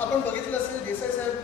आपण बघितलं असेल देसाई साहेब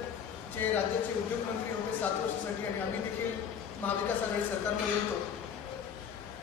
जे राज्याचे उद्योगमंत्री होते 7 वर्षासाठी आणि आम्ही देखील महाविकास आघाडी सरकारमध्ये होतो.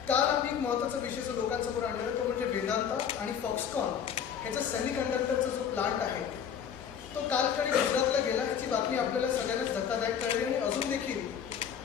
काल आम्ही एक महत्त्वाचा विषय जो लोकांसमोर आणलेला तो म्हणजे वेदांता आणि फॉक्सकॉन ह्याचा सेमीकंडक्टरचा जो प्लांट आहे तो कालकडे गुजरातला गेला. ह्याची बातमी आपल्याला सगळ्यांनाच धक्कादायक कळली आणि अजून देखील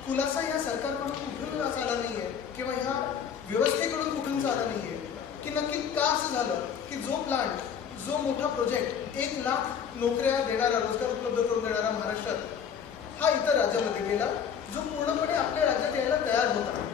खुलासा ह्या सरकारकडून कुठून आला नाही आहे किंवा ह्या व्यवस्थेकडून कुठूनच आला नाही आहे की नक्की का असं झालं की जो प्लांट जो मोठा प्रोजेक्ट 1 लाख नोकऱ्या देणारा रोजगार उपलब्ध करून देणारा महाराष्ट्रात हा इतर राज्यामध्ये गेला जो पूर्णपणे आपल्या राज्यात यायला तयार होता.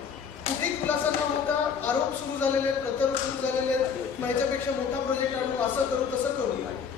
कुठेही खुलासा न होता आरोप सुरू झालेले आहेत, प्रत्यारोप सुरू झालेले आहेत, मग ह्याच्यापेक्षा मोठा प्रोजेक्ट आणू असं करू तसं करू.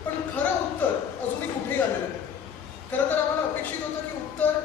पण खरं उत्तर अजूनही कुठेही आलेलं नाही. खरं तर आम्हाला अपेक्षित होतं की उत्तर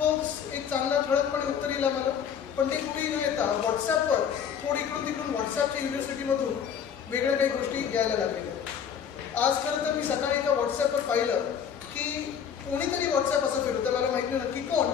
हो एक चांगला ठळकपणे उत्तर येईल आम्हाला, पण ते कुठेही न येता व्हॉट्सॲपवर थोडी इकडून तिकडून व्हॉट्सॲपच्या युनिव्हर्सिटीमधून वेगळ्या काही गोष्टी यायला लागलेल्या. आज खरं तर मी सकाळी एका व्हॉट्सॲपवर पाहिलं की कोणीतरी व्हॉट्सॲप असं फिरवतं, मला माहिती नाही नक्की कोण,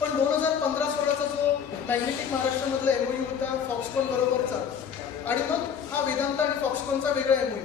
पण 2015-16चा जो मॅग्नेटिक महाराष्ट्रामधला MOU होता फॉक्सकॉन बरोबरचा आणि मग हा वेदांता आणि फॉक्सकॉनचा वेगळा MOU,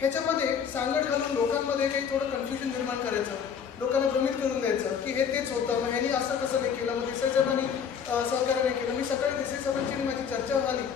ह्याच्यामध्ये सांगड घालून लोकांमध्ये काही थोडं कन्फ्युजन निर्माण करायचं, लोकांना भ्रमित करून द्यायचं की हे तेच होतं, मग ह्यांनी असं कसं नाही केलं, मग देसाई साहेबांनी सहकार्य नाही केलं. मी सकाळी देसाई साहेबांची माझी चर्चा झाली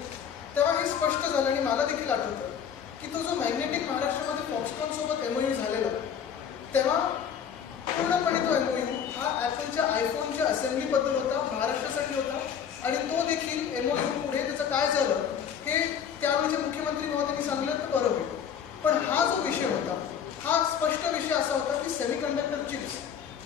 तेव्हा हे स्पष्ट झालं आणि मला देखील आठवतं की तो जो मॅग्नेटिक महाराष्ट्रामध्ये फॉक्सकॉनसोबत MOU झालेला तेव्हा पूर्णपणे तो MOU हा ॲपलच्या आयफोनच्या असेंब्लीबद्दल होता, महाराष्ट्रासाठी होता आणि तो देखील MOU पुढे त्याचं काय झालं हे त्यावेळेचे मुख्यमंत्री महोदयांनी सांगितलं तर बरं होईल. पण हा जो विषय होता हा स्पष्ट विषय असा होता की सेमीकंडक्टर चिप्स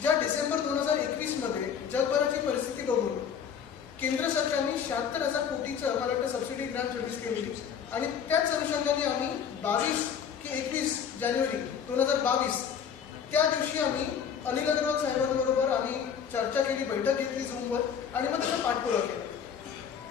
ज्या डिसेंबर 2021मध्ये जगभराची परिस्थिती बघून केंद्र सरकारने 76,000 कोटीचं मला वाटतं सबसिडी ग्रांट रिलीज केली आणि त्याच अनुषंगाने आम्ही 22 की 21 जानेवारी 2022 त्या दिवशी आम्ही अनिल अग्रवाल साहेबांबरोबर आम्ही चर्चा केली, बैठक घेतली झूमवर आणि मग त्याचा पाठपुरावा केला.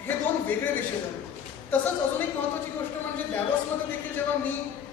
हे 2 वेगळे विषय झाले. तसंच अजून एक महत्त्वाची गोष्ट म्हणजे डॅव्हॉसमध्ये देखील जेव्हा मी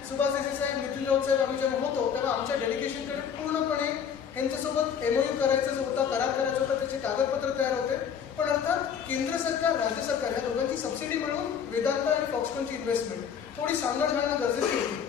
सुभाष देसाई साहेब, नितीन राऊत साहेब आम्ही जेव्हा होतो तेव्हा आमच्या डेलिगेशनकडे पूर्णपणे यांच्यासोबत MOU करायचा जो होता, करार करायचा होता, त्याचे कागदपत्र तयार होते. पण अर्थात केंद्र सरकार, राज्य सरकार ह्या दोघांची सबसिडी मिळून वेदांता आणि फॉक्सकॉनची इन्व्हेस्टमेंट थोडी सांगड घालणं गरजेची होती.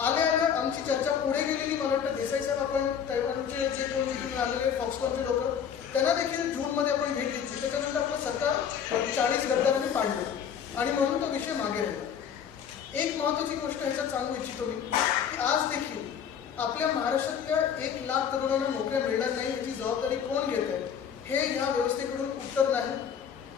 आल्या आमची चर्चा पुढे गेलेली. मला वाटतं देसाई साहेब आपण तैवानचे जे कोण इथून आलेले फॉक्सकॉनचे लोक त्यांना देखील जूनमध्ये आपण भेट घेतली. त्याच्यानंतर आपलं सरकार 40 गद्दारांनी पाडलं आणि म्हणून तो विषय मागे राहिला. एक महत्त्वाची गोष्ट ह्याच्यात सांगू इच्छितो मी की आज देखील आपल्या महाराष्ट्रातल्या 1 लाख तरुणांना नोकऱ्या मिळणार नाही याची जबाबदारी कोण घेत आहे हे ह्या व्यवस्थेकडून उत्तर नाही.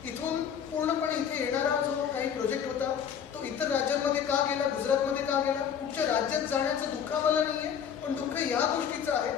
इथून पूर्णपणे इथे येणारा जो काही प्रोजेक्ट होता तो इतर राज्यांमध्ये का गेला, गुजरातमध्ये का गेला, कुठच्या राज्यात जाण्याचं दुःख आम्हाला नाही आहे, पण दुःख या गोष्टीचं आहे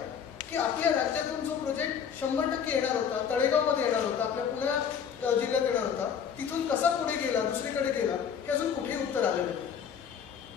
की आपल्या राज्यातून जो प्रोजेक्ट 100% येणार होता, तळेगावमध्ये येणार होता, आपल्या पुण्या जिल्ह्यात येणार होता, तिथून कसा पुढे गेला, दुसरीकडे गेला हे अजून कुठेही उत्तर आलेलं नाही.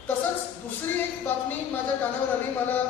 तसंच दुसरी एक बातमी माझ्या कानावर आली. मला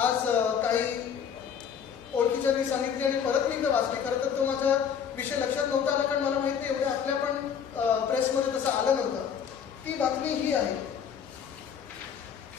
आज काही ओळखीच्यांनी सांगितली आणि परत मी एकदा वाचली. खरं तर तो माझा विषय लक्षात नव्हता आला कारण मला माहिती एवढ्या आपल्या पण प्रेसमध्ये तसं आलं नव्हतं. ती बातमी ही आहे,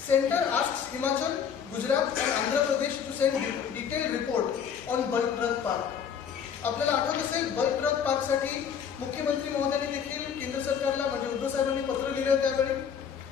सेंटर आस्क्स हिमाचल, गुजरात आणि Andhra Pradesh to send detail report on bulk drug park. आपल्याला आठवत असेल बल्क ड्रग पार्कसाठी मुख्यमंत्री महोदयांनी देखील केंद्र सरकारला म्हणजे उद्धव साहेबांनी पत्र लिहिलं होतं. त्यावेळी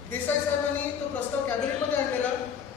देसाई साहेबांनी तो प्रस्ताव कॅबिनेटमध्ये आणलेला.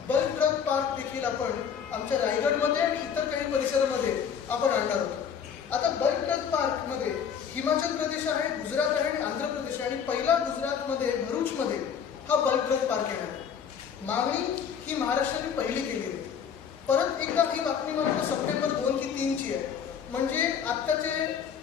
बल्क ड्रग पार्क देखील आपण आमच्या रायगडमध्ये आणि इतर काही परिसरामध्ये आपण आणणार आहोत. आता बल्क ड्रग पार्कमध्ये हिमाचल प्रदेश आहे, गुजरात आहे आणि आंध्र प्रदेश आहे आणि पहिला गुजरातमध्ये भरूचमध्ये हा बल्क ड्रग पार्क येणार आहे. मागणी ही महाराष्ट्राने पहिली केली आहे. परत एकदा ही बातमी मला सप्टेंबर 2 की 3 ची आहे. म्हणजे आत्ताचे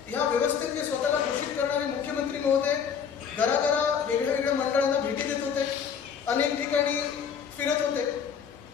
ह्या व्यवस्थेत स्वतःला घोषित करणारे मुख्यमंत्री महोदय घराघरा वेगळ्या वेगळ्या मंडळांना भेटी देत होते, अनेक ठिकाणी फिरत होते.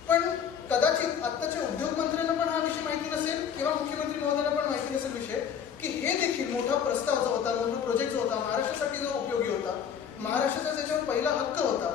पण कदाचित आत्ताच्या उद्योगमंत्र्यांना पण हा विषय माहिती नसेल किंवा मुख्यमंत्री महोदयांना पण माहिती नसेल विषय की हे देखील मोठा प्रस्ताव जो होता, मोठा प्रोजेक्ट जो होता, महाराष्ट्रासाठी जो उपयोगी होता, महाराष्ट्राचा ज्याच्यावर पहिला हक्क होता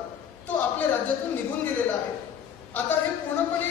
तो आपल्या राज्यातून निघून गेलेला आहे. आता हे पूर्णपणे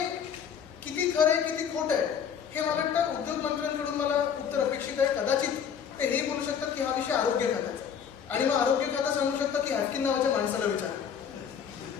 किती खरं आहे किती खोटं आहे हे मला वाटतं उद्योगमंत्र्यांकडून मला उत्तर अपेक्षित आहे. कदाचित ते हे बोलू शकतात की हा विषय आरोग्य खात्याचा आणि मग आरोग्य खाता सांगू शकतात की हॅटकिन नावाच्या माणसाला विचार.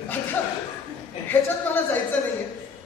आता ह्याच्यात मला जायचं नाहीये.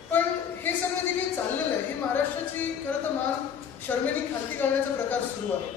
पण हे सगळं देखील चाललेलं आहे. ही महाराष्ट्राची खरं तर मान शर्मेनी खालती घालण्याचा प्रकार सुरू आहे.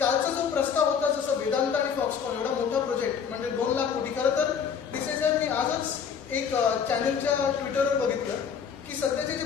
कालचा जो प्रस्ताव होता जसं वेदांता आणि फॉक्सकॉन एवढा मोठा प्रोजेक्ट म्हणजे 2 लाख कोटी. खरं तर देसाई साहेब मी आजच एक चॅनलच्या ट्विटरवर बघितलं की सध्याचे जे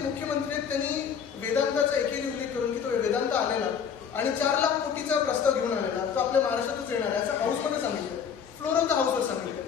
आणि 4 लाख कोटीचा प्रस्ताव घेऊन आलेला तो आपल्या महाराष्ट्रातच येणार आहे असं हाऊसमध्ये सांगितलं, फ्लोर ऑफ द हाऊसवर सांगितलं.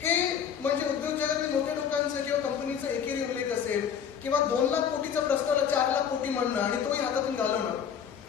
हे म्हणजे उद्योग जगातील मोठ्या लोकांचं किंवा कंपनीचा एकेरी उल्लेख असेल किंवा 2 लाख कोटीचा प्रस्तावला 4 लाख कोटी म्हणणं आणि तोही हातातून घालवणं,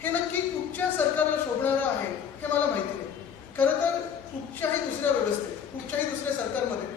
हे नक्की कुठच्या सरकारला शोभणारं आहे हे मला माहिती नाही. खरं तर कुठच्याही दुसऱ्या व्यवस्थेत, कुठच्याही दुसऱ्या सरकारमध्ये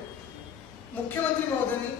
मुख्यमंत्री महोदयांनी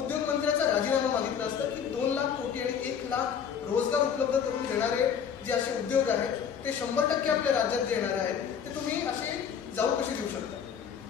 उद्योग मंत्र्याचा राजीनामा मागितला असता की 2 लाख कोटी आणि 1 लाख रोजगार उपलब्ध करून देणारे जे असे उद्योग आहेत ते 100% आपल्या राज्यात जे येणारे आहेत ते तुम्ही असे जाऊ कशी देऊ शकता.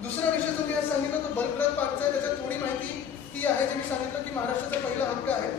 दुसरा विषय जो मी आज सांगितलं तो बल्क ड्रग पार्कचा आहे. त्याच्यात थोडी माहिती ती आहे जे मी सांगितलं की महाराष्ट्राचा पहिला हक्क आहे.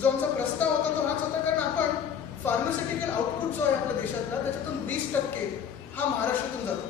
जो आमचा प्रस्ताव होता तो हाच होता कारण आपण फार्मास्युटिकल आउटपुट जो आहे आपल्या देशातला त्याच्यातून 20% हा महाराष्ट्रातून जातो.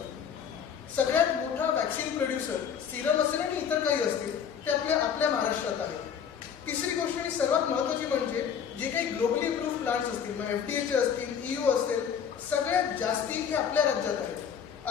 सगळ्यात मोठा वॅक्सिन प्रोड्युसर सिरम असेल आणि इतर काही असतील ते आपल्या महाराष्ट्रात आहे. तिसरी गोष्ट आणि सर्वात महत्त्वाची म्हणजे जे काही ग्लोबली अप्रूव्ह प्लांट्स असतील, मग FDAचे असतील, EU असेल, सगळ्यात जास्ती हे आपल्या राज्यात आहे.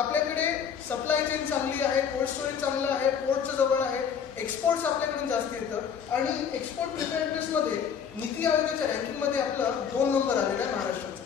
आपल्याकडे सप्लाय चेन चांगली आहे, कोल्ड स्टोरेज चांगलं आहे, पोर्टचं जवळ आहे, एक्सपोर्ट्स आपल्याकडून जास्त येतं आणि एक्सपोर्ट प्रिपेअरनेसमध्ये नीती आयोगाच्या रँकिंगमध्ये आपलं 2 नंबर आलेला आहे महाराष्ट्राचा.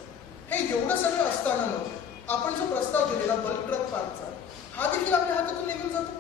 हे एवढं सगळं असताना मग आपण जो प्रस्ताव दिलेला बल्क ड्रग पार्कचा हा देखील आपल्या हातातून निघून जातो.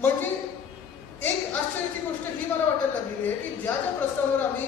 म्हणजे एक आश्चर्याची गोष्ट ही मला वाटायला लागलेली आहे की ज्या ज्या प्रस्तावावर आम्ही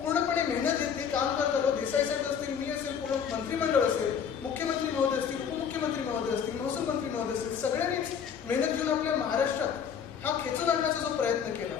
पूर्णपणे मेहनत घेतली, काम करत आलो, देसाई साहेब असतील, मी असेल, पूर्ण मंत्रिमंडळ असेल, मुख्यमंत्री महोदय असतील, उपमुख्यमंत्री महोदय असतील, महसूल मंत्री महोदय असतील, सगळ्यांनी मेहनत घेऊन आपल्या महाराष्ट्रात हा खेचून आणण्याचा जो प्रयत्न केला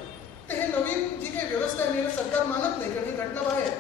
तर हे नवीन जी काही व्यवस्था आहे मी सरकार मानत नाही कारण ही घटना बाहेर,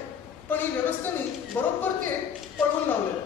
पण ही व्यवस्थेने बरोबर ते पळवून लावलेलं.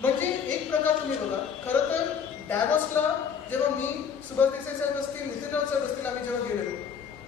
म्हणजे एक प्रकार तुम्ही बघा, खरं तर डॅव्हॉसला जेव्हा मी सुभाष देसाई साहेब असतील, नितीन राऊत साहेब असतील, आम्ही जेव्हा गेलेलो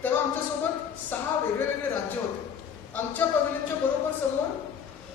तेव्हा आमच्यासोबत 6 वेगळे राज्य होते. आमच्या पॅव्हिलियनच्या बरोबर समोर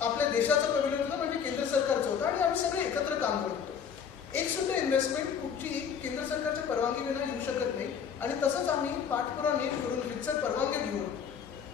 आपल्या देशाचं पॅव्हिलियन होतं म्हणजे केंद्र सरकारचं होतं आणि आम्ही सगळे एकत्र काम करत होतो. एक सुद्धा इन्व्हेस्टमेंट कुठची केंद्र सरकारच्या परवानगी विना येऊ शकत नाही आणि तसंच आम्ही पाठपुरावा नीट करून रितसर परवानगी घेऊन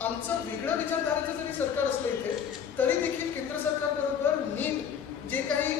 आमचं वेगळं विचारधारेचं जरी सरकार असलं इथे तरी देखील केंद्र सरकारबरोबर नीट जे काही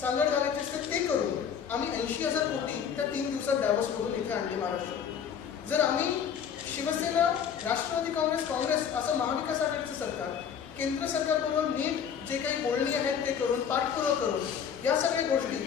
सांगड घालायचे असते ते करून आम्ही 80,000 कोटी त्या 3 दिवसात डॅव्हॉसमधून इथे आणले महाराष्ट्रात. जर आम्ही शिवसेना, राष्ट्रवादी काँग्रेस असं महाविकास आघाडीचं सरकार केंद्र सरकारबरोबर नीट जे काही बोलणी आहेत ते करून पाठपुरावा करून या सगळ्या गोष्टी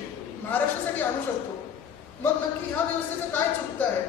महाराष्ट्रासाठी आणू शकतो, मग नक्की ह्या व्यवस्थेचं काय चुकतं आहे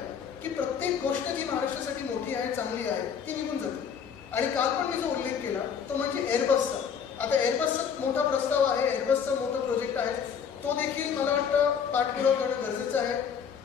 की प्रत्येक गोष्ट जी महाराष्ट्रासाठी मोठी आहे, चांगली आहे ती निघून जाते. आणि काल पण मी जो उल्लेख केला तो म्हणजे एअरबसचा. आता एअरबसचा मोठा प्रस्ताव आहे, एअरबसचा मोठा प्रोजेक्ट आहे, तो देखील मला वाटतं पाठपुरावा करणं गरजेचं आहे.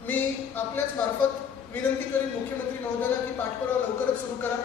मी आपल्याच मार्फत विनंती करीन मुख्यमंत्री महोदयांना की पाठपुरावा लवकरच सुरू करा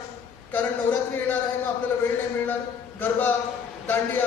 कारण नवरात्री येणार आहे, मग आपल्याला वेळ नाही मिळणार. गरबा, दांडिया,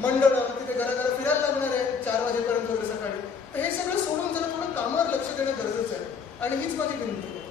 मंडळ तिथे घराघरा फिरायला लागणार आहे 4 वाजेपर्यंत वगैरे सकाळी. तर हे सगळं सोडून जरा थोडं कामावर लक्ष देणं गरजेचं आहे आणि हीच माझी विनंती आहे.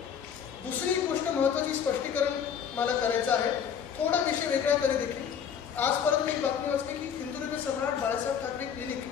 दुसरी गोष्ट महत्त्वाची स्पष्टीकरण मला करायचं आहे, थोडा विषय वेगळा तरी देखील. आज परत मी एक बातमी वाचली की सिंधुदुर्ग सम्राट बाळासाहेब ठाकरे क्लिनिक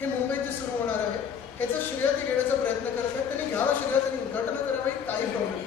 हे मुंबईत जे सुरू होणार आहे ह्याचं श्रेय ते घेण्याचा प्रयत्न करत आहेत. त्यांनी घ्यावं श्रेय, त्यांनी उद्घाटन करावं, काही प्रॉब्लेम नाही.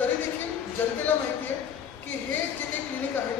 तरी देखील जनतेला माहिती आहे की हे जे काही क्लिनिक आहे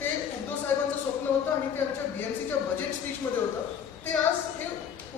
ते उद्धव साहेबांचं स्वप्न होतं आणि ते आमच्या BMCच्या बजेट स्पीचमध्ये होतं. ते आज हे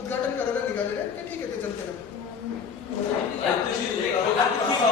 उद्घाटन करायला निघालेले आहे. ते ठीक आहे, ते जनतेला असा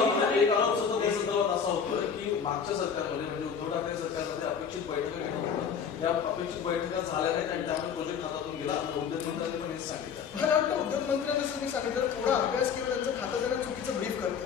होतं की मागच्या सरकारमध्ये म्हणजे उद्धव ठाकरे सरकारमध्ये अपेक्षित बैठका घेण्यात होत्या. त्या अपेक्षित बैठका झाल्या नाहीत आणि त्यामुळे प्रोजेक्ट हातातून गेला. उद्योगमंत्र्यांनी पण हेच सांगितलं. मला वाटतं उद्योगमंत्र्यांना तुम्ही सांगितलं थोडा अभ्यास किंवा त्यांचं खातं त्यांना चुकीचं ब्रीफ करतं.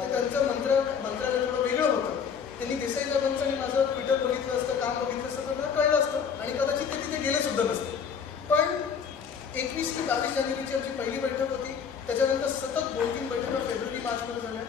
ते त्यांचं मंत्रालय थोडं वेगळं होतं. त्यांनी देसाई साहेबांचं आणि माझं ट्विटर बघितलं असतं, काम बघितलं असतं तर मला कळलं असतं आणि कदाचित ते तिथे गेले सुद्धा नसते. पण 21 ते 22 जानेवारीची आमची पहिली बैठक होती. त्याच्यानंतर सतत 2-3 बैठका फेब्रुवारी-मार्चमध्ये झाल्या.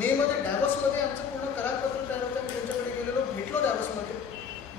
मेमध्ये डॅव्हॉसमध्ये आमचं पूर्ण करारपत्र तयार होतं. मी त्यांच्याकडे गेलेलो, भेटलो डॅव्हॉसमध्ये.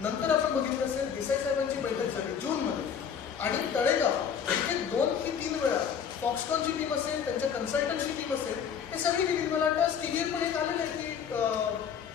नंतर आपण बघितलं असेल देसाई साहेबांची बैठक झाली जूनमध्ये आणि तळेगाव इथे 2 की 3 वेळा फॉक्सकॉनची टीम असेल, त्यांच्या कन्सल्टंटची टीम असेल, हे सगळी गेली. मला वाटतं स्टिलियर पण एक आलेलं आहे की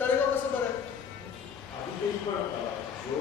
तळेगाव कसं बरं आहे. जो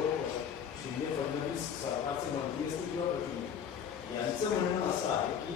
शिंदे फडणवीस सरकारचे मंत्री असतील किंवा प्रतिनिधी यांचं म्हणणं असं आहे की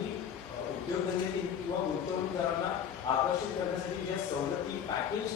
उद्योगधंदे किंवा गुंतवणूकदारांना आकर्षित करण्यासाठी ज्या सवलती पॅकेज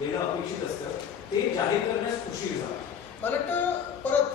देणं अपेक्षित असतं ते जाहीर करण्यास उशीर झाला. मला वाटतं परत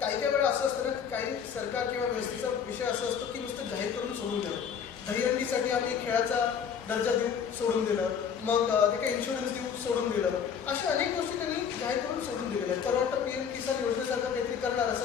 काही वेळा असं असतं ना, काही सरकार किंवा व्यवस्थेचा विषय असं असतो की नुसतं जाहीर करून सोडून दिलं. दहीहंडीसाठी आम्ही खेळाचा दर्जा देऊ सोडून दिलं, मग ते काही इन्शुरन्स देऊ सोडून दिलं. अशा अनेक गोष्टी त्यांनी जाहीर करून सोडून दिलेल्या आहेत. परवा PM किसान योजनेसारखं काहीतरी करणार असं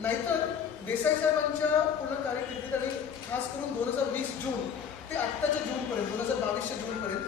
नाहीतर देसाई साहेबांच्या पूर्ण कारकिर्दीत आणि खास करून 2020 जून ते आत्ताच्या जूनपर्यंत 2022च्या जूनपर्यंत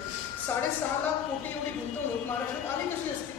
6.5 लाख कोटी एवढी गुंतवणूक महाराष्ट्रात आली कशी असते?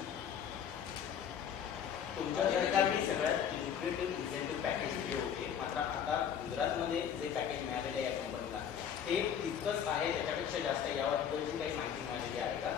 तुमच्या सरकारने सगळ्यात लुक्रेटिव्ह इन्सेंटिव्ह पॅकेज दिले होते, मात्र आता गुजरातमध्ये जे पॅकेज मिळालेलं आहे या कंपनीला ते तितकंच आहे, त्याच्यापेक्षा जास्त आहे. याबद्दलची काही माहिती मिळालेली आहे का?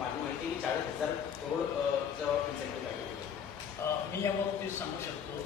माझी माहिती की 40,000 करोडचं इन्सेंटिव्ह पॅकेज होतं. मी याबाबतीत सांगू शकतो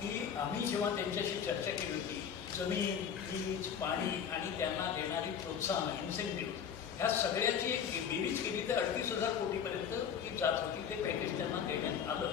की आम्ही जेव्हा त्यांच्याशी चर्चा केली होती, जमीन, वीज, पाणी आणि त्यांना देणारी प्रोत्साहन, इन्सेंटिव्ह, ह्या सगळ्याची एक बेरीज केली तर 38,000 कोटीपर्यंत ती जात होती. ते पॅकेज त्यांना देण्यात आलं.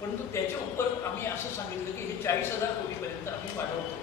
परंतु त्याच्या उपर आम्ही असं सांगितलं की हे 40,000 कोटीपर्यंत आम्ही वाढवतो.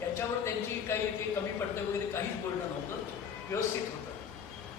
त्याच्यावर त्यांची काही ते कमी पडतं वगैरे काहीच बोलणं नव्हतं, व्यवस्थित होतं.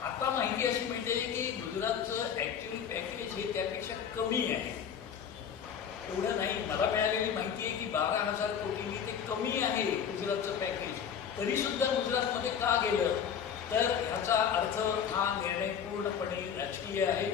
आता माहिती अशी मिळते की गुजरातचं ॲक्च्युली पॅकेज हे त्यापेक्षा कमी आहे. एवढं नाही, मला मिळालेली माहिती आहे की 12,000 कोटींनी ते कमी आहे गुजरातचं पॅकेज. तरीसुद्धा गुजरातमध्ये का गेलं तर ह्याचा अर्थ हा निर्णय पूर्णपणे राजकीय आहे.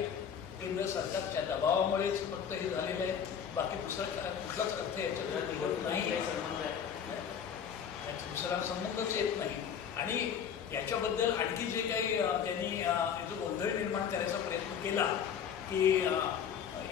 केंद्र सरकारच्या दबावामुळेच फक्त हे झालेलं आहे. बाकी दुसरा कुठलाच अर्थ याच्यात निघत नाही, दुसरा संबंधच येत नाही. आणि याच्याबद्दल आणखी जे काही त्यांनी जो गोंधळ निर्माण करायचा प्रयत्न केला की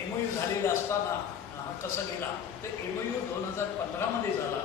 MOU झालेला असताना कसा गेला, तर MOU 2015मध्ये झाला,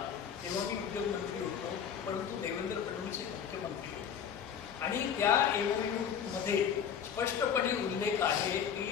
तेव्हा मी उद्योगमंत्री होतो, परंतु देवेंद्र फडणवीस हे मुख्यमंत्री होते. आणि त्या MOU मध्ये स्पष्टपणे उल्लेख आहे की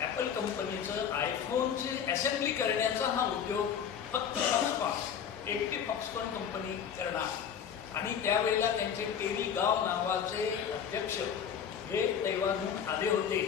ॲपल कंपनीचं आयफोनचे असेंब्ली करण्याचा हा उद्योग फक्त फॉक्सकॉन, एकटी फॉक्सकॉन कंपनी करणार. आणि त्यावेळेला त्यांचे टेरी गाव नावाचे अध्यक्ष हे तैवानहून आले होते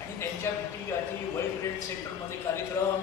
आणि त्यांच्या भेटीगाठी, वर्ल्ड ट्रेड सेंटरमध्ये कार्यक्रम,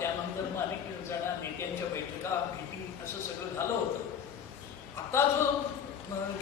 त्यानंतर मग अनेक जण नेत्यांच्या बैठका, भेटी, असं सगळं झालं होतं. आता जो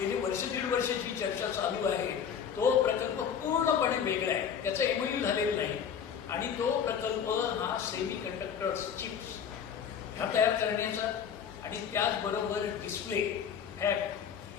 गेली वर्ष दीड वर्षाची चर्चा चालू आहे तो प्रकल्प पूर्णपणे वेगळा आहे. त्याचं MOU झालेलं नाही. आणि तो प्रकल्प हा सेमी कंडक्टर्स, चिप्स ह्या तयार करण्याचा आणि त्याचबरोबर डिस्प्ले फॅब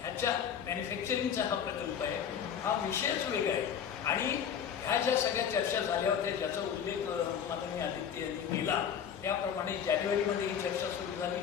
ह्याच्या मॅन्युफॅक्चरिंगचा हा प्रकल्प आहे. हा विषयच वेगळा आहे. आणि ह्या ज्या सगळ्या चर्चा झाल्या होत्या, ज्याचा उल्लेख माननीय आदित्य यांनी केला, त्याप्रमाणे जानेवारीमध्ये ही चर्चा सुरू झाली.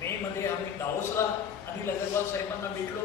मेमध्ये आम्ही दावोसला अनिल अगरवाल साहेबांना भेटलो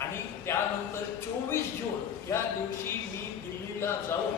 आणि त्यानंतर 24 जून या दिवशी मी दिल्लीला जाऊन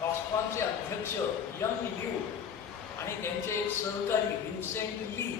फॉक्सकॉनचे अध्यक्ष यंग लिऊ आणि त्यांचे एक सहकारी विन्सेंट ली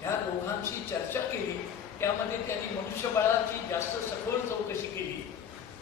ह्या दोघांशी चर्चा केली. त्यामध्ये त्यांनी मनुष्यबळाची जास्त सखोल चौकशी केली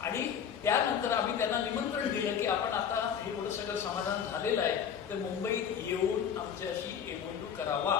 आणि त्यानंतर आम्ही त्यांना निमंत्रण दिलं की आपण आता हे एवढं सगळं समाधान झालेलं आहे तर मुंबईत येऊन आमच्याशी MOU करावा,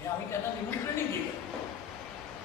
हे आम्ही त्यांना निमंत्रणही दिलं.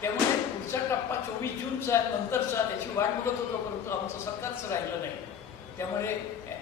त्यामुळे पुढचा टप्पा 24 जूनचा नंतरचा त्याची वाट बघत होतो, परंतु आमचं सरकारच राहिलं नाही. त्यामुळे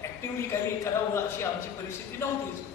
ॲक्टिव्हली काही करावं अशी आमची परिस्थिती नव्हतीच.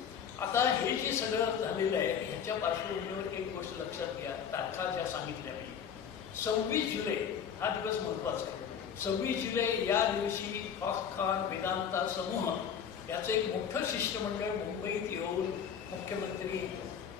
आता हे जे सगळं झालेलं आहे ह्याच्या पार्श्वभूमीवर एक गोष्ट लक्षात घ्या, तारखा ज्या सांगितल्या मी, 26 जुलै हा दिवस महत्त्वाचा आहे. 26 जुलै या दिवशी फॉक्सकॉन वेदांता समूह याचं एक मोठं शिष्टमंडळ मुंबईत येऊन मुख्यमंत्री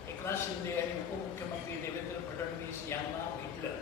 एकनाथ शिंदे आणि उपमुख्यमंत्री देवेंद्र फडणवीस यांना भेटलं.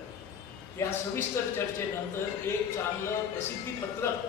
या सविस्तर चर्चेनंतर एक चांगलं प्रसिद्धीपत्रक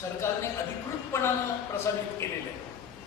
सरकारने अधिकृतपणानं प्रसारित केलेलं आहे.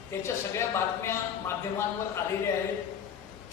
त्याच्या सगळ्या बातम्या माध्यमांवर आलेल्या आहेत,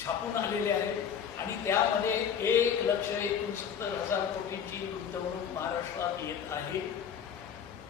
छापून आलेल्या आहेत आणि त्यामध्ये 1,69,000 कोटींची गुंतवणूक महाराष्ट्रात येत आहे.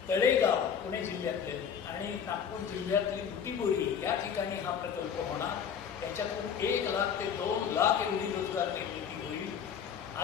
तळेगाव पुणे जिल्ह्यातले आणि नागपूर जिल्ह्यातली बुटीबोरी या ठिकाणी हा प्रकल्प होणार. त्याच्यातून 1 लाख ते 2 लाख एवढी रोजगार निर्मिती होईल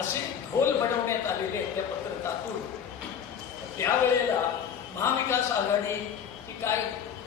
असे ढोल बनवण्यात आलेले आहेत त्या पत्रकातून. त्यावेळेला महाविकास आघाडी की काय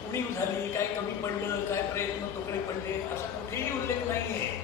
उणीव झाली, काय कमी पडलं, काय प्रयत्न तोकडे पडले असा कुठेही उल्लेख नाही आहे.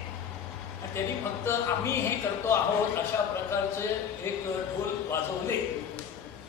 त्यांनी फक्त आम्ही हे करतो आहोत अशा प्रकारचे एक ढोल वाजवले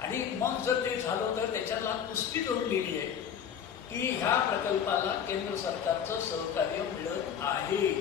आणि मग जर ते झालं तर त्याच्याला पुष्टी जोडलेली आहे की ह्या प्रकल्पाला केंद्र सरकारचं सहकार्य मिळत आहे.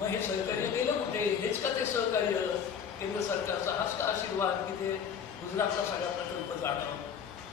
मग हे सहकार्य गेलं कुठे? हेच का ते सहकार्य? केंद्र सरकारचा हाच का आशीर्वाद की ते गुजरातचा सगळा प्रकल्प जाणं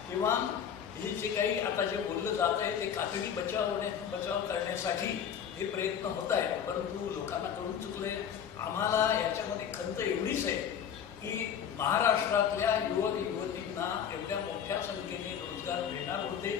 किंवा हे जे काही आता जे बोललं जात आहे ते कातडी बचाव करण्यासाठी हे प्रयत्न होत आहेत, परंतु लोकांना कळून चुकले. आम्हाला याच्यामध्ये खंत एवढीच आहे की महाराष्ट्रातल्या युवक युवतींना एवढ्या मोठ्या संख्येने रोजगार मिळणार होते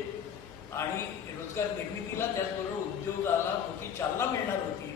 आणि रोजगार निर्मितीला त्याचबरोबर उद्योगाला मोठी चालना मिळणार होती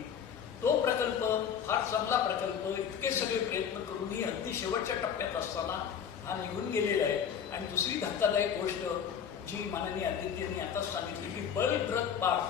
तो प्रकल्प फार चांगला प्रकल्प, इतके सगळे प्रयत्न करूनही अगदी शेवटच्या टप्प्यात असताना हा निघून गेलेला आहे. आणि दुसरी धक्कादायक गोष्ट जी माननीय अध्यक्षांनी आताच सांगितली की बलप्रद पाठ,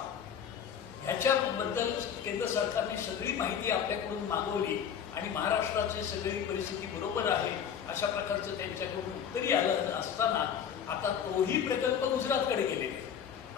ह्याच्याबद्दल केंद्र सरकारने सगळी माहिती आपल्याकडून मागवली आणि महाराष्ट्राची सगळी परिस्थिती बरोबर आहे अशा प्रकारचं त्यांच्याकडून उत्तरी आलं असताना आता तोही प्रकल्प गुजरातकडे गेलेले.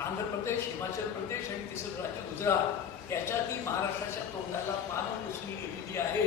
आंध्र प्रदेश, हिमाचल प्रदेश आणि तिसरं राज्य गुजरात, त्याच्यातही महाराष्ट्राच्या तोंडाला पानं पुसली गेलेली आहे.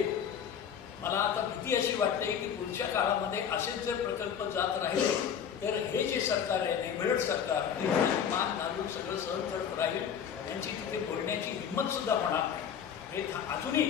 मला आता भीती अशी वाटते की पुढच्या काळामध्ये असेच जर प्रकल्प जात राहिले तर हे जे सरकार आहे, नेबळट सरकार, ते मान घालून सगळं सहन करत राहील. त्यांची तिथे बोलण्याची हिंमत सुद्धा होणार नाही. हे अजूनही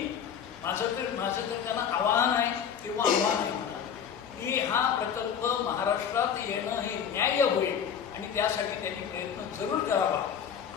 माझं तर त्यांना आव्हान आहे किंवा आव्हान आहे म्हणा की हा प्रकल्प महाराष्ट्रात येणं हे न्याय्य होईल आणि त्यासाठी त्यांनी प्रयत्न जरूर करावा.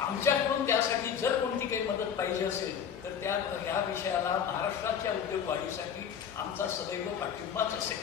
आमच्याकडून त्यासाठी जर कोणती काही मदत पाहिजे असेल तर ह्या विषयाला महाराष्ट्राच्या उद्योग वाढीसाठी आमचा सदैव पाठिंबाच असेल.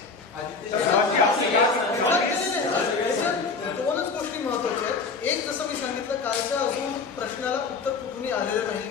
दोनच गोष्टी महत्वाच्या आहेत. एक, जसं मी सांगितलं, कालच्या अजून प्रश्नाला उत्तर कुठूनही आलेलं नाही.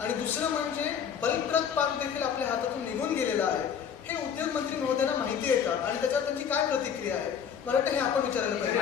आणि दुसरं म्हणजे बलप्रद पाक देखील आपल्या हातातून निघून गेलेला आहे. हे उद्योग मंत्री महोदयांना माहिती आहे का आणि त्याच्यावर त्यांची काय प्रतिक्रिया आहे? मला वाटतं हे आपण विचारायला पाहिजे.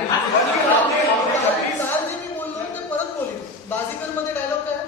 काल जे मी बोललो ते परत बोलीन. बाजीगर मध्ये डायलॉग काय,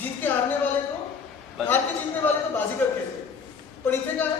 जीत के हारने वाले को, हार के जीतने वाले को बाजीगर कहते. पण इथे काय,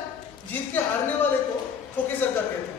जीत के हारने वाले को खोके सरकार कहते.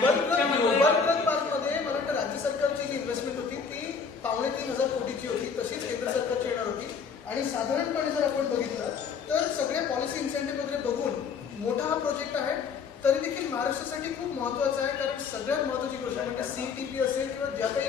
बलप्रद पार्कमध्ये मला वाटतं राज्य सरकारची जी इन्व्हेस्टमेंट होती ती 3,500 कोटीची होती, तशीच केंद्र सरकारची येणार होती. आणि साधारणपणे जर आपण बघितलं तर सगळ्या पॉलिसी इन्सेंटिव्ह वगैरे बघून मोठा हा प्रोजेक्ट आहे. तरी देखील महाराष्ट्रासाठी खूप महत्वाचा आहे, कारण सगळ्यात महत्वाची गोष्ट म्हणजे CTP असेल किंवा ज्या काही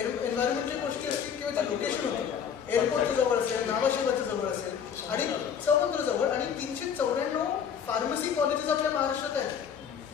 एन्व्हायरमेंटच्या गोष्टी असतील किंवा जे लोकेशन होतं, एअरपोर्टच्या जवळ असेल, नावाशेवाच्या जवळ असेल आणि समुद्र जवळ, आणि 394 फार्मसी कॉलेजेस आपल्या महाराष्ट्रात आहेत.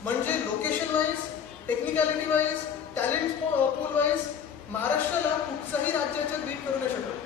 म्हणजे location wise, technicality wise, talent pool wise महाराष्ट्राला कुठच्याही राज्याच्या बीट करू नाही शकत.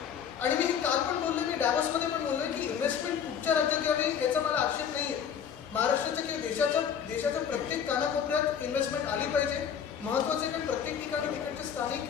आणि मी काल पण बोललो, मी डॅवोसमध्ये पण बोललोय की इन्व्हेस्टमेंट कुठच्या राज्यात यावी याचा मला आक्षेप नाही आहे. महाराष्ट्राच्या किंवा देशाच्या प्रत्येक कानाकोपऱ्यात इन्व्हेस्टमेंट आली पाहिजे. महत्वाचे पण प्रत्येक ठिकाणी तिकडच्या स्थानिक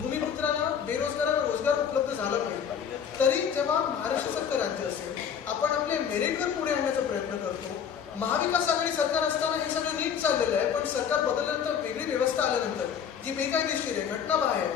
भूमिपुत्रांना, बेरोजगारांना रोजगार उपलब्ध झाला पाहिजे. तरी जेव्हा महाराष्ट्रासारखं राज्य असेल, आपण आपले मेरिटवर पुढे आणण्याचा प्रयत्न करतो. महाविकास आघाडी सरकार असताना हे सगळं नीट चाललेलं आहे, पण सरकार बदलल्यानंतर, वेगळी व्यवस्था आल्यानंतर जी बेकायदेशीर आहे, घटनाबाह्य आहे,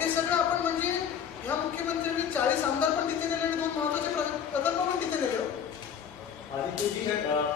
हे सगळं आपण म्हणजे ह्या मुख्यमंत्र्यांनी 40 आमदार पण तिथे नेले आणि 2 महत्वाचे प्रकल्प पण तिथे नेले. आदित्यजी,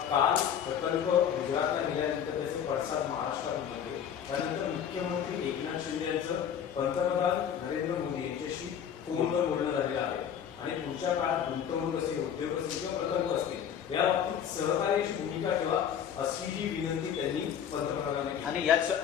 काल प्रकल्प गुजरातला गेल्यानंतर त्याचे पडसाद महाराष्ट्रात उमटले. त्यानंतर मुख्यमंत्री एकनाथ शिंदे यांचं पंतप्रधान नरेंद्र मोदी यांच्याशी फोनवर बोलणं झालेलं आहे आणि पुढच्या काळात गुंतवणूक असेल, उद्योग असेल किंवा प्रकल्प असतील या बाबतीत सहकार्याची भूमिका ठेवा अशी जी विनंती त्यांनी पंतप्रधानांनी केली. आणि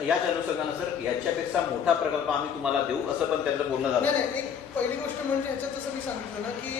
याच अनुषंगानं सर याच्यापेक्षा मोठा प्रकल्प आम्ही तुम्हाला देऊ असं पण त्यांचं बोलणं झालं. नाही, एक पहिली गोष्ट म्हणजे ह्याच्यात जसं मी सांगितलं ना की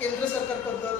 केंद्र सरकारबद्दल,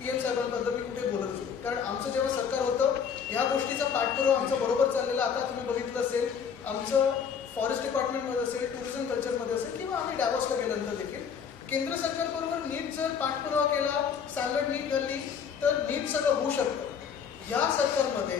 PM साहेबांबद्दल मी कुठे बोलत होतो, कारण आमचं जेव्हा सरकार होतं ह्या गोष्टीचा पाठपुरावा आमचा बरोबर चाललेला. आता तुम्ही बघितलं असेल, आमचं फॉरेस्ट डिपार्टमेंटमध्ये असेल, टुरिझम कल्चरमध्ये असेल किंवा आम्ही डॅवोसला गेल्यानंतर देखील केंद्र सरकारबरोबर नीट जर पाठपुरावा केला, स्टँडर्ड नीट धरली तर नीट सगळं होऊ शकतं. या सरकारमध्ये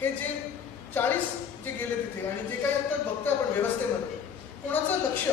हे जे 40 जे गेले तिथे आणि जे काही आता बघतोय आपण व्यवस्थेमध्ये, कोणाचं लक्ष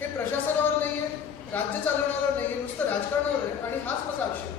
हे प्रशासनावर नाहीये, राज्य चालवण्यावर नाहीये, नुसतं राजकारणावर आहे. आणि हाच माझा आक्षेप.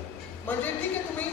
म्हणजे ठीक आहे, तुम्ही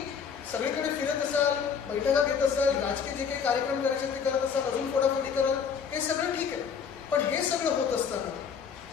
सगळीकडे फिरत असाल, बैठका घेत असाल, राजकीय जे काही कार्यक्रम करायचे ते करत असाल, अजून फोडाफोडी कराल, हे सगळं ठीक आहे. पण हे सगळं होत असताना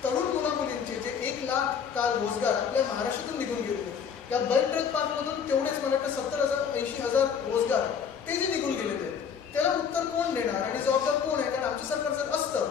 तरुण मुलामुलींचे जे 1 लाख काल रोजगार आपल्या महाराष्ट्रातून निघून गेले, या बलप्रद पार्कमधून तेवढेच मला वाटतं 70,000-80,000 रोजगार ते जे निघून गेलेले आहेत, त्याला उत्तर कोण देणार आणि जबाबदार कोण आहे? कारण आमचं सरकार जर असतं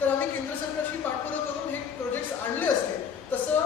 तर आम्ही केंद्र सरकारशी पाठपुरावा करून हे प्रोजेक्ट्स आणले असते. तसं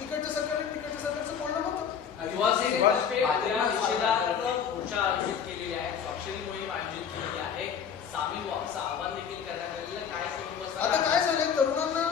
इकडच्या सरकारने तिकडच्या सरकारचं बोलणं होतं. मोर्चा आयोजित केलेली आहे, स्वाक्षरी मोहीम आयोजित केलेली आहे, सामील व्हावं आवाहन देखील करण्यात आलेलं. काय आता काय झालंय, तरुणांना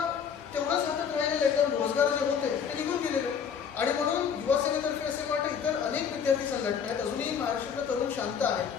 तेवढंच हातात राहिलेलं आहे, कारण रोजगार जे होते ते निघून गेलेले. आणि म्हणून युवा सेनेतर्फे असे वाटतं इतर अनेक विद्यार्थी संघटना आहेत, अजूनही महाराष्ट्रातले तरुण शांत आहेत,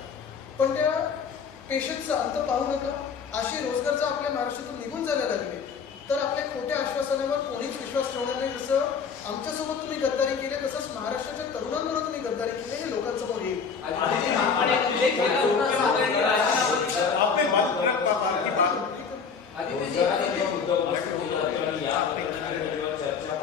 पण त्या पेशन्सचा अंत पाहू नका. असे रोजगार जर आपल्या महाराष्ट्रातून निघून जायला लागले तर आपल्या खोट्या आश्वासनावर कोणीच विश्वास ठेवणार नाही. जसं आमच्यासोबत तुम्ही गद्दारी केले, तसंच महाराष्ट्राच्या तरुणांबरोबर तुम्ही गद्दारी केली, हे लोकांसमोर येईल. चर्चा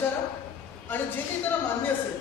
विचारा आणि जे काही त्यांना मान्य असेल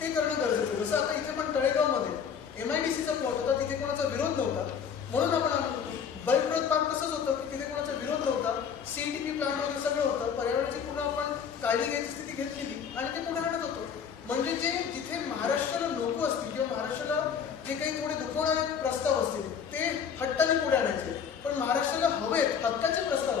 ते करणं गरजेचं आहे. जसं आता इथे पण तळेगावमध्ये MIDCचा प्लॉट होता, तिथे कोणाचा विरोध नव्हता म्हणून आपण आणलं. बल्करत पार्क तसंच होतं की तिथे कोणाचा विरोध नव्हता, CETP प्लांट वगैरे सगळं होतं, पर्यावरणाची पूर्ण आपण काळजी घ्यायची स्थिती घेतलेली आणि ते पुढे आणत होतो. म्हणजे जे जिथे महाराष्ट्राला नको असतील किंवा महाराष्ट्राला जे काही थोडे दुखवणारे प्रस्ताव असतील ते हट्टाने पुढे आणायचे, पण महाराष्ट्राला हवेत हक्काचे प्रस्ताव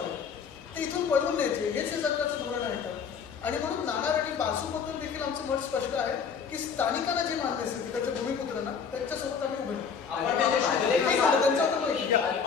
आहेत ते इथून पळवून द्यायचे, हेच हे सरकारचं धोरण आहे. आणि म्हणून नाणार आणि बासूबद्दल देखील आमचं मत स्पष्ट आहे की स्थानिकांना जे मान्य असेल त्याच्या भूमिपुत्रांना त्यांच्यासोबत आम्ही उभे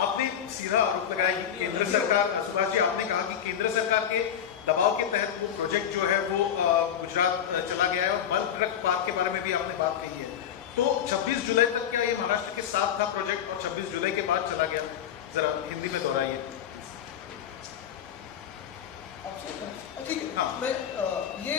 आपने सीधा आरोप लगाया कि केंद्र सरकार, सुभाष जी आपने कहा कि केंद्र सरकार के दबाव के तहत वो प्रोजेक्ट जो है वो गुजरात चला गया है और बल्क ड्रग पार्क के बारे में भी आपने बात कही है. तो 26 जुलाई तक क्या ये महाराष्ट्र के साथ था प्रोजेक्ट और 26 जुलाई के बाद चला गया? जरा हिंदी में दोहराइए. ठीक है. हाँ. मैं ये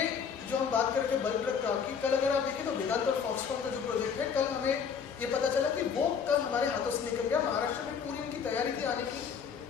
जो हम बात कर रहे थे बल्क ड्रग का, कि कल अगर आप देखें तो वेदांत और फॉक्सकॉन का जो प्रोजेक्ट है, कल हमें ये पता चला कि वो कल हमारे हाथों से निकल गया. महाराष्ट्र में पूरी उनकी तैयारी थी आने की,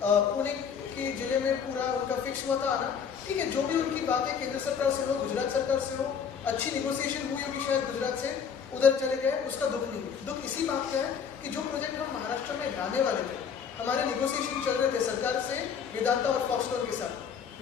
पुणे के जिले में पूरा उनका फिक्स हुआ था आना. ठीक है, जो भी उनकी बात है केंद्र सरकार से हो, गुजरात सरकार से हो, अच्छी निगोसिएशन हुई होगी शायद गुजरात से, उधर चले गए, उसका दुख नहीं. दुख इसी बात का है कि जो प्रोजेक्ट हम महाराष्ट्र में लाने वाले थे, हमारे निगोसिएशन चल रहे थे सरकार से वेदांता और फॉक्सकॉन के साथ,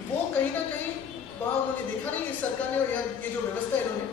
वो कहीं ना कहीं वहाँ उन्होंने देखा नहीं इस सरकार ने, ये जो व्यवस्था है इन्होंने,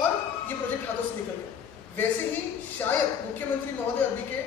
और ये प्रोजेक्ट हाथों से निकल गया. वैसे ही शायद मुख्यमंत्री महोदय अभी के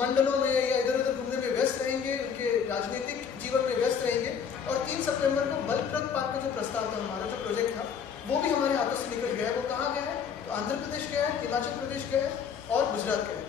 मंडलों में या इधर उधर घूमने में व्यस्त रहेंगे, उनके राजनीतिक जीवन में व्यस्त रहेंगे, और 3 सितंबर को बल्क ड्रग पार्क का जो प्रस्ताव था, हमारा जो प्रोजेक्ट था, वो भी हमारे हाथों से निकल गया है. वो कहाँ गया है? तो आंध्र प्रदेश गया है, हिमाचल प्रदेश गया है और गुजरात गया है.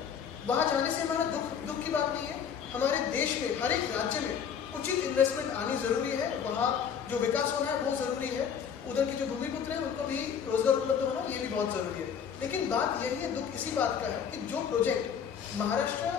वहाँ जाने से हमारा दुख की बात नहीं है. हमारे देश में हर एक राज्य में उचित इन्वेस्टमेंट आनी जरूरी है, वहाँ जो विकास होना है वो जरूरी है, उधर की जो भूमिपुत्र है उनको भी रोजगार उपलब्ध होना ये भी बहुत जरूरी है. लेकिन बात यही है, दुख इसी बात का है कि जो प्रोजेक्ट महाराष्ट्र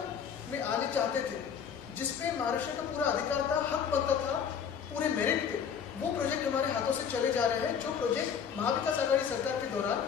में आने चाहते थे, जिसपे महाराष्ट्र का पूरा अधिकार था, हक बनता था, पूरे मेरिट थे, वो प्रोजेक्ट हमारे हाथों से चले जा रहे हैं. जो प्रोजेक्ट महाविकास आघाड़ी सरकार के दौरान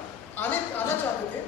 आना चाहते थे,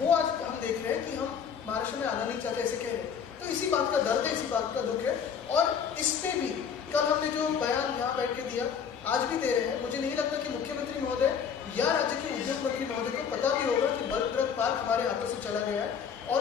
वो आज हम देख रहे हैं कि हम महाराष्ट्र में आना नहीं चाहते, ऐसे कह रहे हैं. तो इसी बात का दर्द है, इसी बात का दुख है. और इस पे भी कल हमने जो बयान यहाँ बैठ के दिया, आज भी दे रहे हैं. मुझे नहीं लगता कि मुख्यमंत्री महोदय या राज्य के उद्योग मंत्री महोदय को पता भी होगा कि बल्क ड्रग पार्क हमारे हाथों से चला गया है और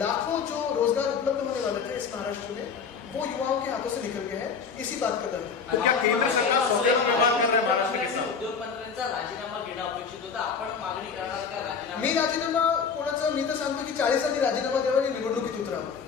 लाखों जो रोजगार उपलब्ध होने वाले थे इस महाराष्ट्र में, वो युवाओं के हाथों से निकल गए हैं. इसी बात का दर्द है. तो क्या केंद्र सरकार सौदेला व्यवहार कर रहा है महाराष्ट्र के साथ? उद्योग मंत्र्यांचा राजीनामा घेणं अपेक्षित होतं. आपण मागणी करणार का राजीनामा? मी राजीनामा कोणाचा, मी तर सांगतो की 40 राजीनामा द्यावा आणि निवडणुकीत उतरावं.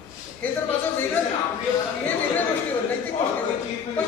हे तर माझं वेगळं, हे वेगळ्या गोष्टीवर, नैतिक गोष्टीवर. पण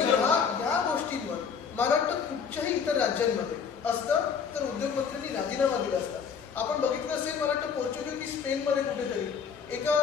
या गोष्टींवर मला वाटतं कुठच्याही इतर राज्यांमध्ये असतं तर उद्योगमंत्र्यांनी राजीनामा दिला असता. आपण बघितलं असेल, मला वाटतं पोर्चुगल की स्पेनमध्ये कुठेतरी एका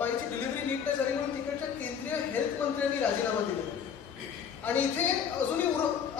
बाईची डिलिव्हरी नीट नाही झाली म्हणून तिकडच्या केंद्रीय हेल्थ मंत्र्यांनी राजीनामा दिला आणि इथे अजूनही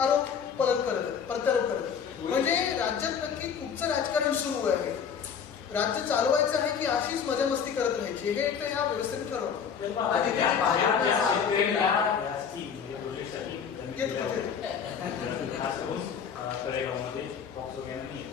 आरोप प्रत्यारोप करत. म्हणजे राज्यात नक्की कुठचं राजकारण सुरू आहे? राज्य चालवायचं आहे की अशीच मजा मस्ती करत राहायची? हे एक तर ह्या व्यवस्थेने ठरवतो. तळेगावमध्ये बॉक्स वगैरे नाही येत,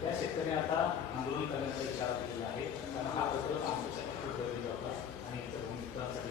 त्या शेतकऱ्यांनी आता आंदोलन करण्याचा इशारा दिलेला आहे. कारण हा प्रकल्प आमच्यासाठी खूप गरजेचा होता आणि इतर मित्रांसाठी.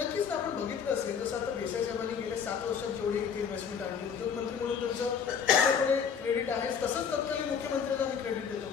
नक्कीच आपण बघितलं असेल, जसं आता देसाई साहेबांनी गेल्या 7 वर्षात जेवढी इथे इन्व्हेस्टमेंट आणली, उद्योगमंत्री म्हणून त्यांचं क्रेडिट आहे, तसंच तत्कालीन मुख्यमंत्र्यांना मी क्रेडिट देतो.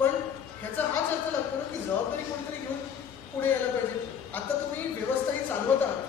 पण ह्याचा हाच अर्थ लागतो ना की जबाबदारी कोणीतरी घेऊन पुढे यायला पाहिजे. आता तुम्ही व्यवस्था ही चालवत आहात,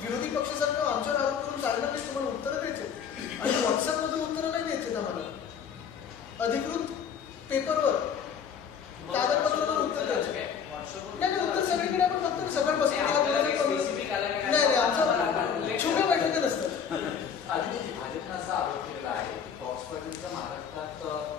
विरोधी पक्षासारखं आमच्यावर आरोप करून चालणार नाही. तुम्हाला उत्तरं द्यायचे आणि व्हॉट्सअपमधून उत्तरं नाही द्यायचे आम्हाला, अधिकृत पेपरवर कागदपत्रावर उत्तर द्यायचे. नाही, उत्तर सगळीकडे आपण बघतो सगळ्यांपासून. नाही, आमचं छोट्या बैठका नसतात. भाजपनं असा आरोप केलेला आहे की फॉक्सकॉनचं महाराष्ट्रात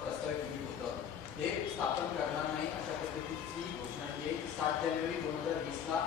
प्रस्तावित युनिट होतं, हे स्थापन करणार नाही अशा पद्धतीची घोषणा केली. 7 जानेवारी 2020ला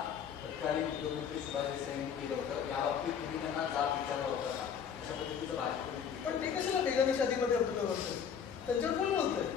तत्कालीन उद्योगमंत्री सुभाष देसाईंनी केलं होतं. याबाबतीत तुम्ही त्यांना जाब विचारला होता का? अशा पद्धतीचं भाजप. पण ते कशाला बेगानी शादीमध्ये आपलं बोलतोय? त्यांच्यावर कोण बोलतोय?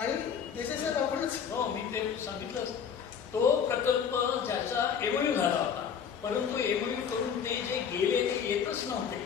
आणि देसाई साहेब आपणच. हो, मी ते सांगितलं. तो प्रकल्प ज्याचा MOU झाला होता, परंतु MOU करून ते जे गेले ते येतच नव्हते,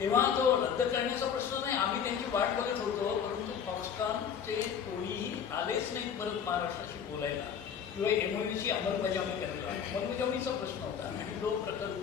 तेव्हा तो रद्द करण्याचा प्रश्न नाही. आम्ही त्यांची वाट बघत होतो, परंतु फॉक्सकॉनचे कोणीही आलेच नाहीत परत महाराष्ट्राशी बोलायला किंवा MOUची अंमलबजावणी करायला. अंमलबजावणीचा प्रश्न होता आणि तो प्रकल्प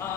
हा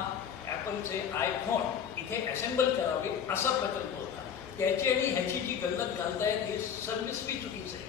ॲपलचे आयफोन इथे असेंबल करावे असा प्रकल्प होता. त्याची आणि ह्याची जी गल्लत घालतायत हे सर्विसवी चुकीचं आहे.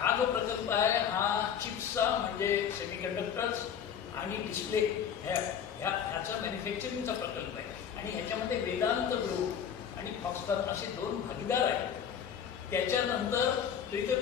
हा जो प्रकल्प आहे हा चिप्सचा म्हणजे सेमीकंडक्टर्स आणि डिस्प्ले ह्याचा मॅन्युफॅक्चरिंगचा प्रकल्प आहे. आणि ह्याच्यामध्ये वेदांत ग्रुप आणि फॉक्सकॉन असे 2 भागीदार आहेत. त्याच्यानंतर तिथे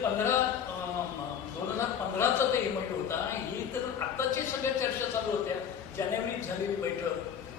2015चा ते MOU होता. ही तर आत्ताची सगळ्या चर्चा चालू होत्या. जानेवारीत झालेली बैठक,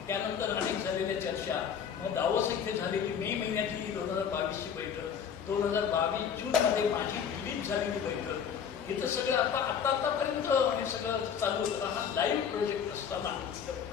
त्यानंतर अनेक झालेल्या चर्चा, मग दावोस इथे झालेली मे महिन्यातली 2022ची बैठक, 2022 जूनमध्ये माझी दिल्लीत झालेली बैठक, हे तर सगळं आतापर्यंत हे सगळं चालू होतं. हा लाईव्ह प्रोजेक्ट असताना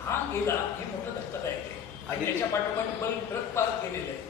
हा गेला, हे मोठं धक्कादायक आहे. आणि त्याच्या पाठोपाठ बल्क ट्रक पार्क केलेले आहे.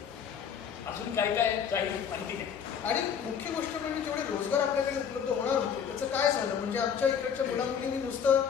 अजून काय काय काही माहिती नाही. आणि मुख्य गोष्ट म्हणजे जेवढे रोजगार आपल्याकडे उपलब्ध होणार होते त्याचं काय झालं? म्हणजे आमच्या इकडच्या मुलामुलींनी नुसतं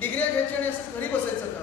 डिग्र्या घ्यायच्या आणि असं घरी बसायचं का?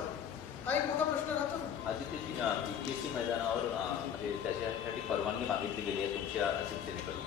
हा एक मोठा प्रश्न राहतो. आदित्यजी, BPSC मैदानावर म्हणजे त्याच्यासाठी परवानगी मागितली गेली आहे तुमच्या शिवसेनेकडून.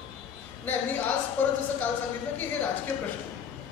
नाही, मी आज परत जसं काल सांगितलं की हे राजकीय प्रश्न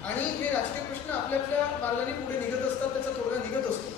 आणि हे राजकीय प्रश्न आपल्या मार्गाने पुढे निघत असतात, त्याचा तोडगा निघत असतो.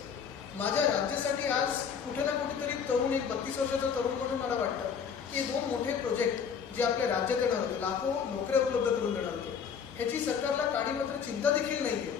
माझ्या राज्यासाठी आज कुठे ना कुठेतरी तरुण, एक 32 वर्षाचा तरुण म्हणून मला वाटतं की 2 मोठे प्रोजेक्ट जे आपल्या राज्यात येणार होते, लाखो नोकऱ्या उपलब्ध करून देणार होते, ह्याची सरकारला काळी मात्र चिंता देखील नाही आहे.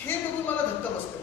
हे बघून मला धक्का बसतो.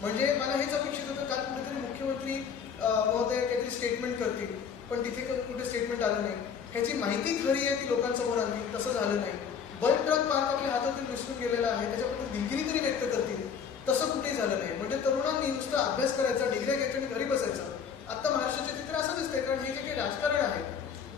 म्हणजे मला हेच अपेक्षित होतं काल कुठेतरी मुख्यमंत्री महोदय काहीतरी स्टेटमेंट करतील, पण तिथे कुठे स्टेटमेंट आलं नाही. ह्याची माहिती खरी आहे ती लोकांसमोर आली, तसं झालं नाही. बल्क ट्रक पार्क आपल्या हातातून विसरून गेलेला आहे, त्याच्याबद्दल दिलगिरी तरी व्यक्त करतील, तसं कुठेही झालं नाही. म्हणजे तरुणांनी नुसतं अभ्यास करायचा, डिग्र्या घ्यायच्या आणि घरी बसायचं. आता महाराष्ट्राचे चित्र असं दिसतंय, कारण हे जे काही राजकारण आहे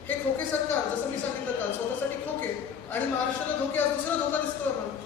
हे खोके सरकार, जसं मी सांगितलं काल, स्वतःसाठी खोके आणि महाराष्ट्राला धोके. आज दुसरा धोका दिसतो आम्हाला.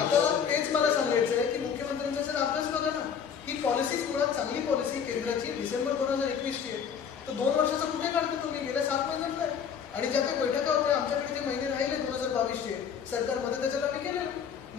आता तेच मला सांगायचं आहे की मुख्यमंत्र्यांचा जर अभ्यास बघा ना, ही पॉलिसी मुळात चांगली पॉलिसी केंद्राची डिसेंबर 2021ची आहे. तर 2 वर्षाचा कुठे काढतो तुम्ही? गेल्या 7 महिन्यात आहे. आणि ज्या काही बैठका होत्या आमच्याकडे जे महिने राहिले 2022चे सरकारमध्ये, त्याच्यात आम्ही केलेलं.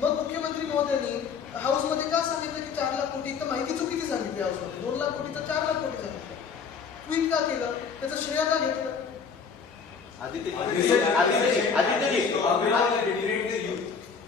मग मुख्यमंत्री महोदयांनी हाऊसमध्ये का सांगितलं की 4 लाख कोटी? तर माहिती चुकीची सांगितली. हाऊसमध्ये 2 लाख कोटी तर 4 लाख कोटी सांगितलं. ट्विट का केलं? त्याचं श्रेय का घेतलं?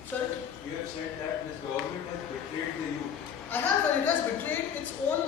Sorry? You have said that this government has betrayed the youth. I have, and it has betrayed its own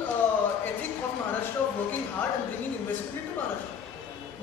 ethic of Maharashtra of working hard and bringing investment into Maharashtra.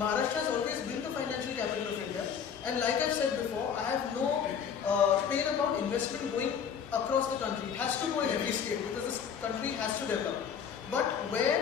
Maharashtra has always been the financial capital of India, and like I've said before, I have no pain about investment going across the country. It has to go in every state because this country has to develop. But where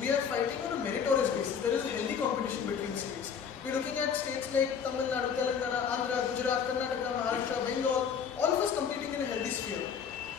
we are fighting on a meritorious basis, there is a healthy competition between states. We're looking at states like Tamil Nadu, Telangana, Andhra, Gujarat, Karnataka, Maharashtra, Bengal, all of us competing in a healthy sphere.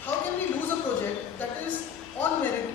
How can we lose a project that is on merit,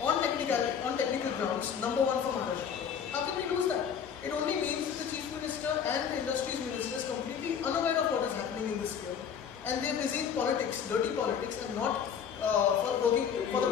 on technical grounds, number 1 for Maharashtra? How can we lose that? It only means that the Chief Minister and the Industries Minister is completely unaware of what is happening in this sphere. And they are busy in politics, dirty politics, and not for the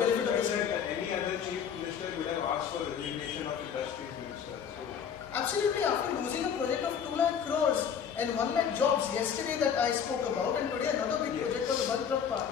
benefit of the state. Any other Chief Minister would have asked for resignation of Industries Minister. Absolutely, after losing a project of 2 lakh crores and 1 lakh jobs yesterday that I spoke about, and today another big project for the Bharat Truck Park,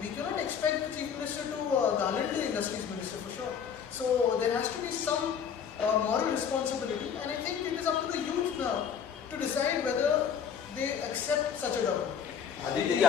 we cannot expect the Chief Minister to garland the Industries Minister for sure. So there has to be some moral responsibility, and I think it is up to the youth now to decide whether they accept such a government. आदित्यजी,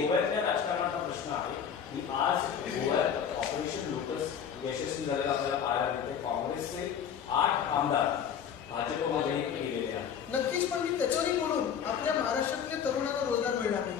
गोव्यातल्या राजकारणाचा प्रश्न आहे की आज गोव्यात operation lotus यशस्वी झालेलं आपल्याला पाहायला मिळते. काँग्रेसचे 8 आमदार भाजपमध्ये गेलेले आहेत. नक्कीच, पण मी त्याच्यावरही बोलून आपल्या महाराष्ट्रातल्या तरुणांना रोजगार मिळणार नाही.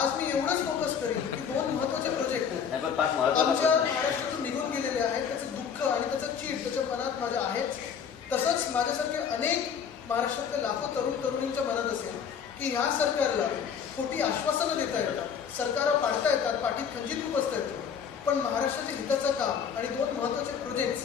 आज मी एवढंच फोकस करेन की 2 महत्त्वाचे प्रोजेक्ट आमच्या महाराष्ट्रातून निघून गेलेले आहेत. त्याचं दुःख आणि त्याचं चीड त्याच्या मनात माझ्या आहेच. तसंच माझ्यासारखे अनेक महाराष्ट्रातल्या लाखो तरुण तरुणींच्या मनात असेल की ह्या सरकारला खोटी आश्वासनं देता येतात, सरकारला पाडता येतात, पाठीत खंजीर खूप बसता येतो, पण महाराष्ट्राच्या हिताचं काम आणि 2 महत्त्वाचे प्रोजेक्ट्स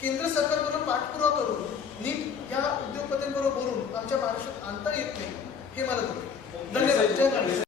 केंद्र सरकारकडून पाठपुरावा करून नीट या उद्योगपतींबरोबर बोलून आमच्या महाराष्ट्रात आणता येत नाही, हे मला धन्यवाद. जय महाराष्ट्र.